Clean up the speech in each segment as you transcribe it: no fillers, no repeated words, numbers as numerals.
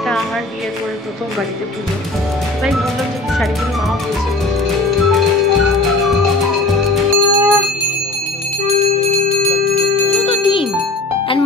এটা আমার বিয়ের পরে প্রথম বাড়িতে পুজো, তাই ভাবলাম যে শাড়ি পরে মাও বলছে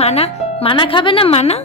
মানা মানা খাবে না। মানা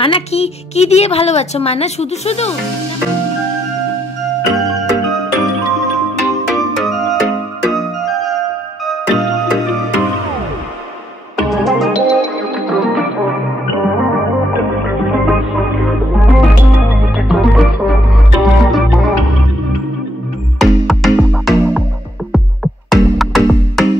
মানা কি দিয়ে ভালোবাসো মানা? শুধু শুধু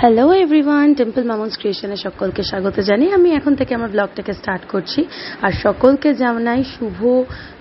হ্যালো এভরিওয়ান, টেম্পল মামুনস ক্রিয়েশনে সকলকে স্বাগত জানাই। আমি এখন থেকে আমার ব্লগটাকে স্টার্ট করছি, আর সকলকে জানাই শুভ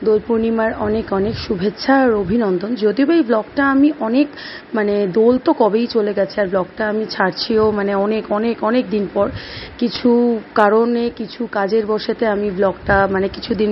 দোল পূর্ণিমার অনেক অনেক শুভেচ্ছা আর অভিনন্দন। যদিও এই ব্লগটা আমি অনেক দোল তো কবেই চলে গেছে, আর ব্লগটা আমি ছাড়ছিও অনেক অনেক অনেক দিন পর। কিছু কারণে কিছু কাজের বশেতে আমি ব্লগটা কিছুদিন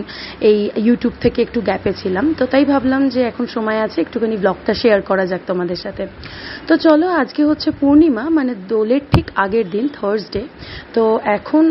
এই ইউটিউব থেকে একটু গ্যাপে ছিলাম, তো তাই ভাবলাম যে এখন সময় আছে একটুখানি ব্লগটা শেয়ার করা যাক তোমাদের সাথে। তো চলো, আজকে হচ্ছে পূর্ণিমা, দোলের ঠিক আগের দিন, থার্সডে। তো এখন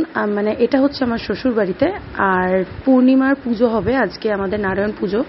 এটা হচ্ছে আমার শ্বশুর বাড়িতে, আর পূর্ণিমার পুজো হবে আজকে আমাদের নারায়ণ পুজো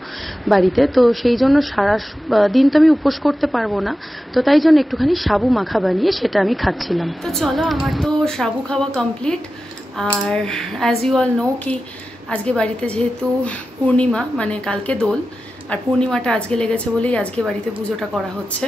বাড়িতে। তো সেই জন্য সারা দিন তো আমি উপোস করতে পারবো না, তো তাই জন্য একটুখানি সাবু মাখা বানিয়ে সেটা আমি খাচ্ছিলাম। তো চলো, আমার তো সাবু খাওয়া কমপ্লিট। আর অ্যাজ ইউ অল নো কি আজকে বাড়িতে যেহেতু পূর্ণিমা, কালকে দোল আর পূর্ণিমাটা আজকে লেগেছে বলেই আজকে বাড়িতে পুজোটা করা হচ্ছে,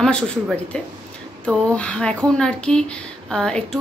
আমার শ্বশুর বাড়িতে। তো এখন আর কি একটু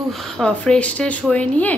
ফ্রেশ ট্রেশ হয়ে নিয়ে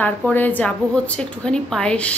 তারপরে যাব হচ্ছে একটুখানি পায়েস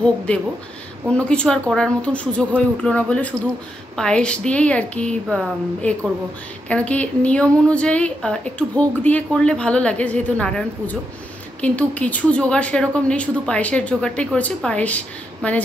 ভোগ দেব। অন্য কিছু আর করার মতন সুযোগ হয়ে উঠলো না বলে শুধু পায়েস দিয়েই আর কি করব। কেন কি নিয়ম অনুযায়ী একটু ভোগ দিয়ে করলে ভালো লাগে যেহেতু নারায়ণ পুজো, কিন্তু কিছু জোগাড় সেরকম নেই, শুধু পায়েসের জোগাড়টাই করেছি। পায়েস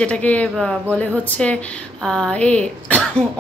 যেটাকে বলে হচ্ছে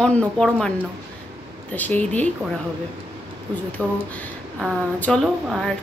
অন্ন, পরমান্ন, তা সেই দিয়েই করা হবে পুজো। তো চলো, আর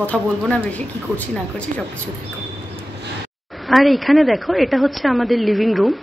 কথা বলবো না বেশি, কি করছি না করছি সব কিছু দেখো। আর এইখানে দেখো, এটা হচ্ছে আমাদের লিভিং রুম।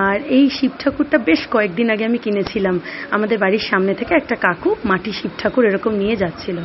আর এই শিব ঠাকুরটা বেশ কয়েকদিন আগে আমি কিনেছিলাম আমাদের বাড়ির সামনে থেকে। একটা কাকু মাটি শিব ঠাকুর এরকম নিয়ে যাচ্ছিল।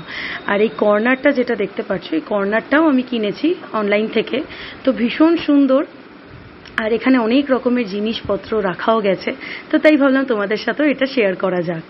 আর এই কর্নারটা যেটা দেখতে পাচ্ছ, এই কর্নারটাও আমি কিনেছি অনলাইন থেকে, তো ভীষণ সুন্দর। আর এখানে অনেক রকমের জিনিসপত্র রাখাও গেছে, তো তাই ভাবলাম তোমাদের সাথেও এটা শেয়ার করা যাক।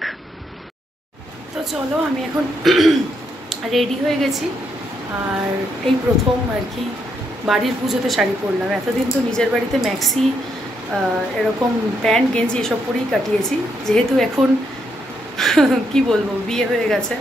তো চলো, আমি এখন রেডি হয়ে গেছি, আর এই প্রথম আর কি বাড়ির পুজোতে শাড়ি পরলাম। এতদিন তো নিজের বাড়িতে ম্যাক্সি, এরকম প্যান্ট গেঞ্জি এসব পরেই কাটিয়েছি, যেহেতু এখন কি বলবো বিয়ে হয়ে গেছে,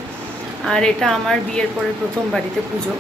আর এটা আমার বিয়ের পরে প্রথম বাড়িতে পুজো।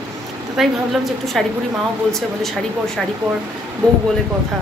তো তাই ভাবলাম যে একটু শাড়ি পরি, মাও বলছে বলে শাড়ি পর বউ বলে কথা।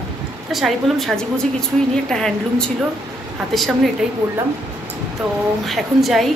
তা শাড়ি পরলাম, সাজিগুজি কিছুই নিয়ে, একটা হ্যান্ডলুম ছিল হাতের সামনে, এটাই পরলাম। তো এখন যাই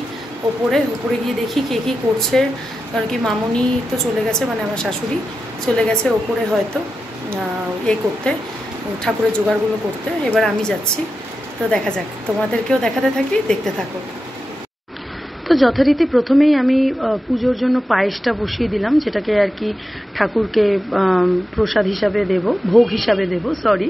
ওপরে গিয়ে দেখি কে কী করছে, কারণ কি মামনি তো চলে গেছে, আমার শাশুড়ি চলে গেছে ওপরে হয়তো করতে, ঠাকুরের জোগাড়গুলো করতে। এবার আমি যাচ্ছি, তো দেখা যাক, তোমাদেরকেও দেখাতে থাকি, দেখতে থাকো। তো যথারীতি প্রথমেই আমি পুজোর জন্য পায়েসটা বসিয়ে দিলাম, যেটাকে আর কি ঠাকুরকে প্রসাদ হিসাবে দেব, ভোগ হিসাবে দেব, সরি।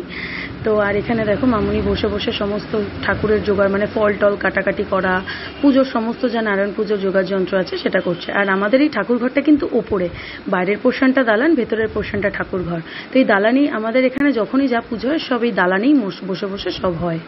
তো আর এখানে দেখো মামুনি বসে বসে সমস্ত ঠাকুরের জোগাড়, ফল টল কাটাকাটি করা, পুজোর সমস্ত যা নারায়ণ পুজোর জোগাড় যন্ত্র আছে সেটা করছে। আর আমাদের এই ঠাকুর ঘরটা কিন্তু ওপরে, বাইরের পোর্শনটা দালান, ভেতরের পোর্শনটা ঠাকুর ঘর। তো এই দালানেই আমাদের এখানে যখনই যা পুজো হয় সব এই দালানেই বসে বসে সব হয়।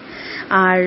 আর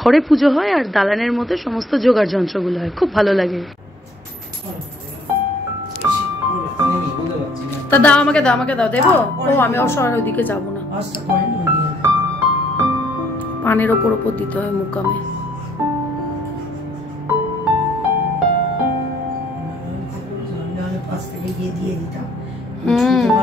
ঘরে পুজো হয় আর দালানের মধ্যে সমস্ত জোগাড় যন্ত্রগুলো হয়, খুব ভালো লাগে। তা দাও, আমাকে দাও, দেবো? ও আমি অসহায় ওইদিকে যাবো না, পানের ওপর দিতে হয় মুকামে।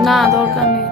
না দরকার নেই।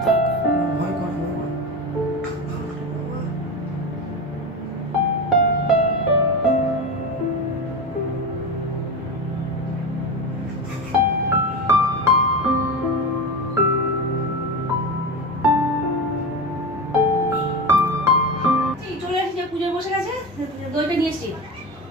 দইটা নিয়ে এসছি,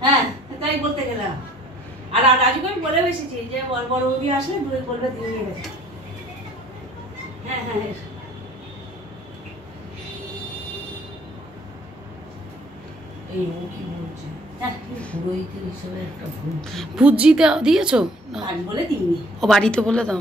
হ্যাঁ তাই বলতে গেলাম। আর রাজুকে আমি বলে এসেছি যে বড় বৌদি আসলে দই বলবে দিয়ে নিয়ে গেছে। হ্যাঁ হ্যাঁ, এই ও কি বলছে, পুরোহিতের হিসেবে একটা ভুজি দিয়েছো? বলে দিইনি, ও বাড়িতে বলে দাও।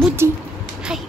বুটি হাই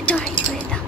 একটু হাই করে দাও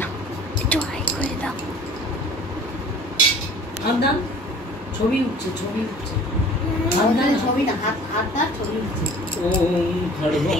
না একটু হাই করে দাও আন্দান ছবি উঠছে ছবি উঠছে আন্দান ছবি না হাত হাতটা ছবি উঠছে ওম খড়গং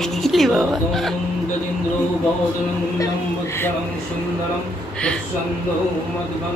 গজেন্দ্র বদনন্দম বদ্রং সুন্দরম প্রসন্ন মদগং।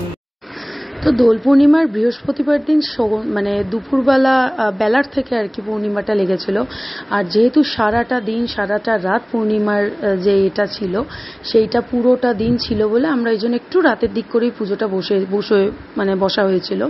তো দোল পূর্ণিমার বৃহস্পতিবার দিন মানে দুপুরবেলা বেলার থেকে আর কি পূর্ণিমাটা লেগেছিল। আর যেহেতু সারাটা দিন সারাটা রাত পূর্ণিমার যে এটা ছিল সেইটা পুরোটা দিন ছিল বলে আমরা এই জন্য একটু রাতের দিক করেই পুজোটা বসা হয়েছিল।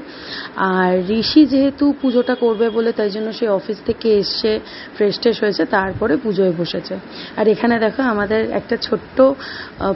আর ঋষি যেহেতু পুজোটা করবে বলে তাই জন্য সে অফিস থেকে এসে ফ্রেশ ট্রেশ হয়েছে, তারপরে পুজোয় বসেছে। আর এখানে দেখো আমাদের একটা ছোট্ট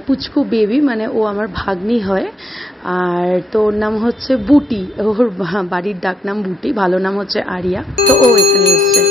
পুচকু বেবি, মানে ও আমার ভাগ্নি হয়, আর তোর নাম হচ্ছে বুটি, ওর বাড়ির ডাক নাম বুটি, ভালো নাম হচ্ছে আরিয়া। তো ও এখানে এসছে।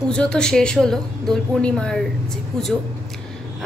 পুজো তো শেষ হলো, দোল পূর্ণিমার যে পুজো,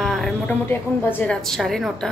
আর মোটামুটি এখন বাজে রাত 9:30।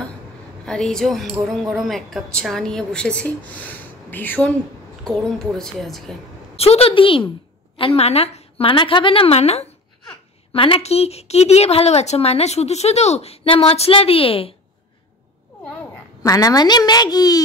আর এই যে গরম গরম এক কাপ চা নিয়ে বসেছি, ভীষণ গরম পড়েছে আজকে। শুধু ডিম আর মানা খাবে না? মানা কি দিয়ে ভালোবাসো? মানা শুধু শুধু না মশলা দিয়ে? মানা মানে ম্যাগি,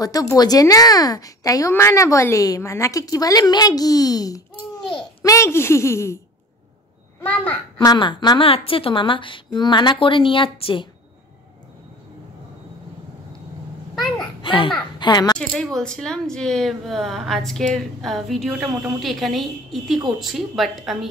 ও তো বোঝে না তাই ও মানা বলে। মানাকে কি বলে? ম্যাগি। মামা আসছে তো, মামা মানা করে নিয়ে আসছে। হ্যাঁ সেটাই বলছিলাম যে আজকের ভিডিওটা মোটামুটি এখানেই ইতি করছি, বাট আমি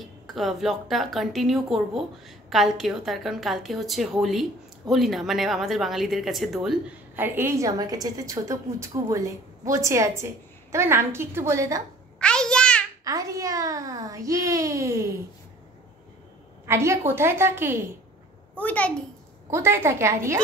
ব্লগটা কন্টিনিউ করব কালকেও, তার কারণ কালকে হচ্ছে হোলি না মানে আমাদের বাঙালিদের কাছে দোল। আর এই যে আমার কাছে ছোট পুচকু বলে বসে আছে, তবে নাম কি একটু বলে দাও? আরিয়া। আরিয়া কোথায় থাকে? কোথায় থাকে আরিয়া?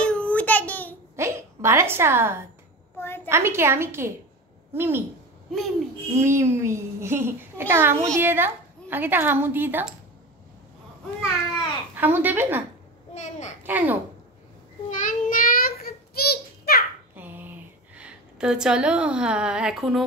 এই বারাসাত। আমি কে? মিমি। এটা হামু দিয়ে দাও, আগে এটা হামু দিয়ে দাও। হামু দেবে না? কেন? তো চলো, এখনো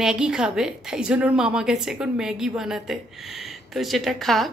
ম্যাগি খাবে, তাই জন্য ওর মামা গেছে এখন ম্যাগি বানাতে, তো সেটা খাক।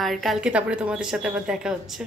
আর কালকে তারপরে তোমাদের সাথে আবার দেখা হচ্ছে।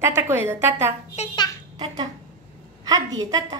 টাটা করে দাও, টাটা টাটা, হাত দিয়ে টাটা।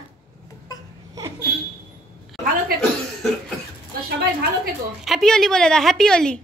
ভালো থেকো সবাই, ভালো থেকো। হ্যাপি হোলি বলে দাও, হ্যাপি হোলি।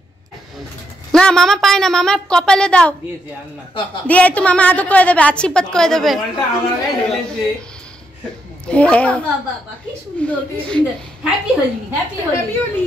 না মামা পায় না, মামা কপালে দাও, দিয়ে একটু মামা আদর করে দেবে, আশীর্বাদ করে দেবে। কি সুন্দর হ্যাপি হোলি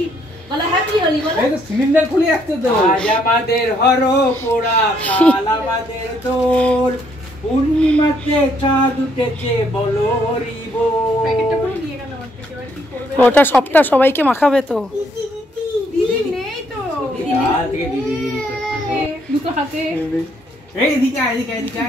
বলো, হ্যাপি হোলি বলো। এই তো সিলিন্ডার খুলে আসছে তো। আজ আমাদের হরপোড়া, কাল আমাদের দোল, পূর্ণিমাতে চাঁদ উঠেছে বলো হরি বল। প্যাকেটটা পুরো নিয়ে গেল আমার থেকে, এবার কি করবে? ওটা সবটা সবাইকে মাখাবে তো। দিদি নেই তো, দিদি দুটো হাতে। এই এদিকে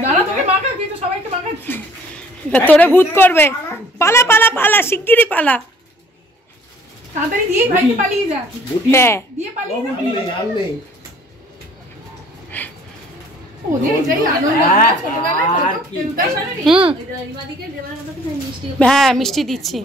দাঁড়া, তোকে মাখা, তুই তো সবাইকে মাখাচ্ছি। তোরে ভূত করবে, পালা পালা পালা, শিগগিরই পালা, তাড়াতাড়ি দিয়ে ভাইকে পালিয়ে যা। হ্যাঁ দিয়ে পালিয়ে যা। ওদের এটাই আনন্দ, ছোটবেলায় কত খেলতাম। রিমাদিকে দেবার আমাকে মিষ্টি। হ্যাঁ মিষ্টি দিচ্ছি।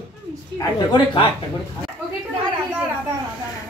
একটা করে খা, একটা করে খা। ওকে একটু দাঁড়া।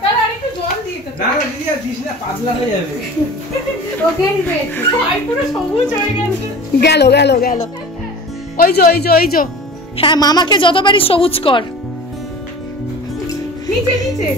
তাহলে আরেকটু জল দিয়ে তো। না দিদি আর দিস না, পাতলা হয়ে যাবে। ওকে নিবে, আই পুরো সবুজ হয়ে গেছে। গেল ওই যে হ্যাঁ, মামাকে যতবারই সবুজ কর। নিচে এই যে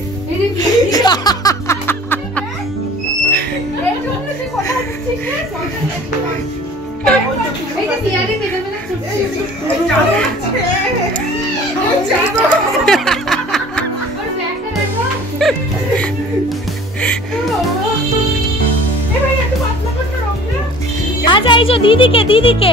আচ্ছা এই যে দিদিকে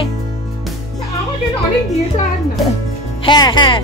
হ্যাঁ হ্যাঁ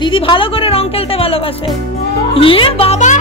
দিদি ভালো করে রং খেলতে ভালোবাসে। ইয়ে বাবা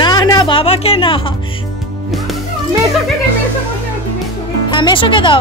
না না বাবাকে না, মেশোকে দাও।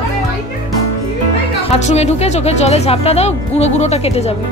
বাথরুমে ঢুকে চোখের জলে ঝাপটা দাও, গুঁড়ো গুঁড়োটা কেটে যাবে।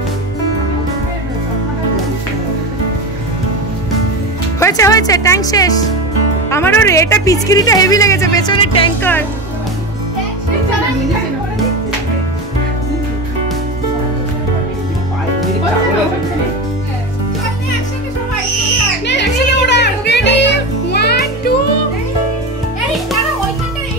হয়েছে হয়েছে, ট্যাঙ্ক শেষ। আমারও এটা পিচকিরিটা হেভি লেগেছে, পেছনে ট্যাঙ্কার।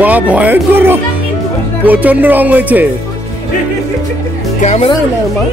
বা ভয়ঙ্কর, প্রচন্ড রং হয়েছে। ক্যামেরায় না মা,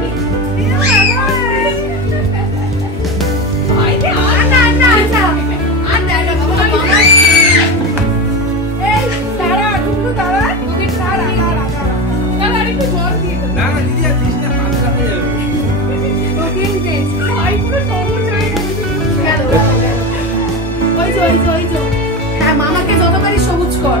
মামাকে যতবারই সবুজ কর।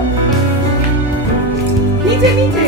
নিচে নিচে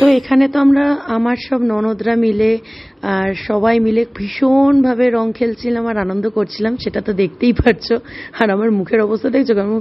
তো এখানে তো আমরা আমার সব ননদরা মিলে আর সবাই মিলে ভীষণভাবে রং খেলছিলাম আর আনন্দ করছিলাম, সেটা তো দেখতেই পারছো। আর আমার মুখের অবস্থা দেখছো, কারণ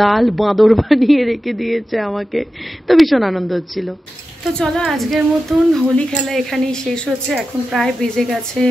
লাল বাঁদর বানিয়ে রেখে দিয়েছে আমাকে, তো ভীষণ আনন্দ হচ্ছিল। তো চলো আজকের মতন হোলি খেলা এখানেই শেষ হচ্ছে। এখন প্রায় বেজে গেছে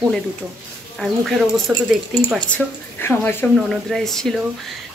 1:45, আর মুখের অবস্থা তো দেখতেই পারছো। আমার সব ননদরা এসেছিল,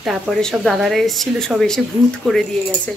তারপরে সব দাদারা এসেছিল, সব এসে ভূত করে দিয়ে গেছে।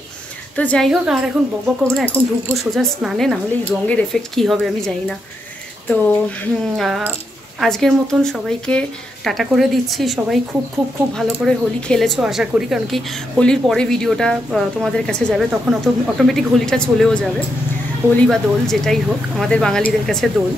তো যাই হোক, আর এখন বক করবো না, এখন ঢুকবো সোজা স্নানে, না হলে এই রঙের এফেক্ট কী হবে আমি জানি না। তো আজকের মতন সবাইকে টাটা করে দিচ্ছি। সবাই খুব খুব খুব ভালো করে হোলি খেলেছো আশা করি, কারণ কি হোলির পরে ভিডিওটা তোমাদের কাছে যাবে, তখন অটোমেটিক হোলিটা চলেও যাবে। হোলি বা দোল যেটাই হোক, আমাদের বাঙালিদের কাছে দোল।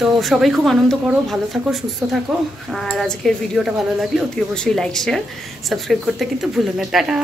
তো সবাই খুব আনন্দ করো, ভালো থাকো, সুস্থ থাকো। আর আজকের ভিডিওটা ভালো লাগলে অতি অবশ্যই লাইক, শেয়ার, সাবস্ক্রাইব করতে কিন্তু ভুলো না। টাটা।